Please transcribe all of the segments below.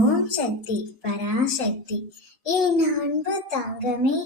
ஓம் சக்தி பராசக்தி. என் அன்பு தங்கமே,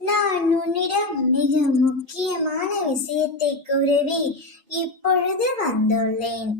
நான் உன்னிடம் மிக முக்கியமான விஷயத்தை கூறவே இப்பொழுது வந்துள்ளேன்.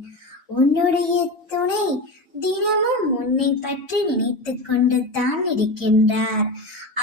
உன்னுடைய துணை தினமும் உன்னை பற்றி நினைத்து கொண்டு தான் இருக்கின்றார்.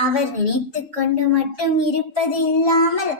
அவர் நினைத்து கொண்டு மட்டும் இருப்பது இல்லாமல்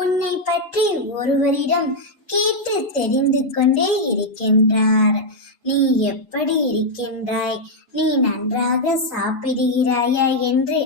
உன்னை பற்றி ஒருவரிடம் கேட்டு தெரிந்து கொண்டே இருக்கின்றார். நீ எப்படி இருக்கின்றாய், நீ நன்றாக சாப்பிடுகிறாயா என்று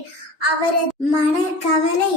அவரது மனக்கவலை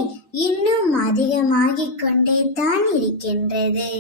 இன்னும் அதிகமாகிக் கொண்டே தான் இருக்கின்றது.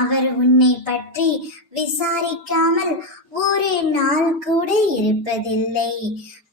அவர் உன்னை பற்றி விசாரிக்காமல் ஒரு நாள் கூட இருப்பதில்லை.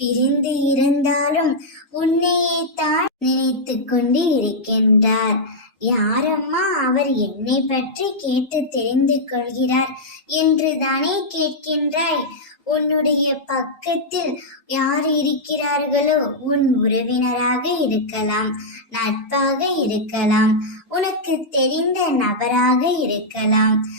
பிரிந்து இருந்தாலும் உன்னையே தான் நினைத்து கொண்டு இருக்கின்றார். யாரம்மா அவர் என்னை பற்றி கேட்டு தெரிந்து கொள்கிறார் என்று தானே கேட்கின்றாய்? உன்னுடைய பக்கத்தில் யார் இருக்கிறார்களோ, உன் உறவினராக இருக்கலாம், நட்பாக இருக்கலாம், உனக்கு தெரிந்த நபராக இருக்கலாம்,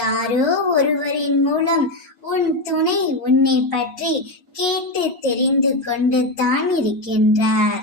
யாரோ ஒருவரின் மூலம் உன் துணை உன்னை பற்றி கேட்டு தெரிந்து கொண்டு தான் இருக்கின்றார்.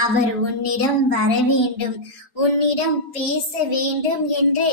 அவர் உன்னிடம் வர வேண்டும், உன்னிடம் பேச வேண்டும் என்று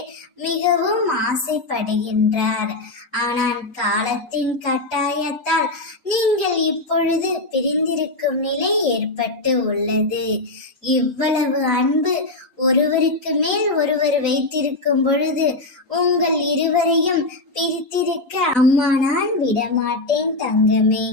மிகவும் ஆசைப்படுகின்றார். ஆனால் காலத்தின் கட்டாயத்தால் நீங்கள் இப்பொழுது பிரிந்திருக்கும் நிலை ஏற்பட்டு உள்ளது. இவ்வளவு அன்பு ஒருவருக்கு மேல் ஒருவர் வைத்திருக்கும் பொழுது உங்கள் இருவரையும் பிரித்திருக்க அம்மா நான் விடமாட்டேன் தங்கமே.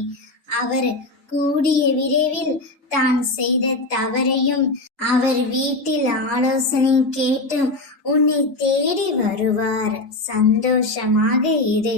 அவர் கூடிய விரைவில் தான் செய்த தவறையும் அவர் வீட்டில் ஆலோசனை கேட்டும் உன்னை தேடி வருவார். சந்தோஷமாக இரு.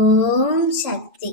ஓம் சக்தி.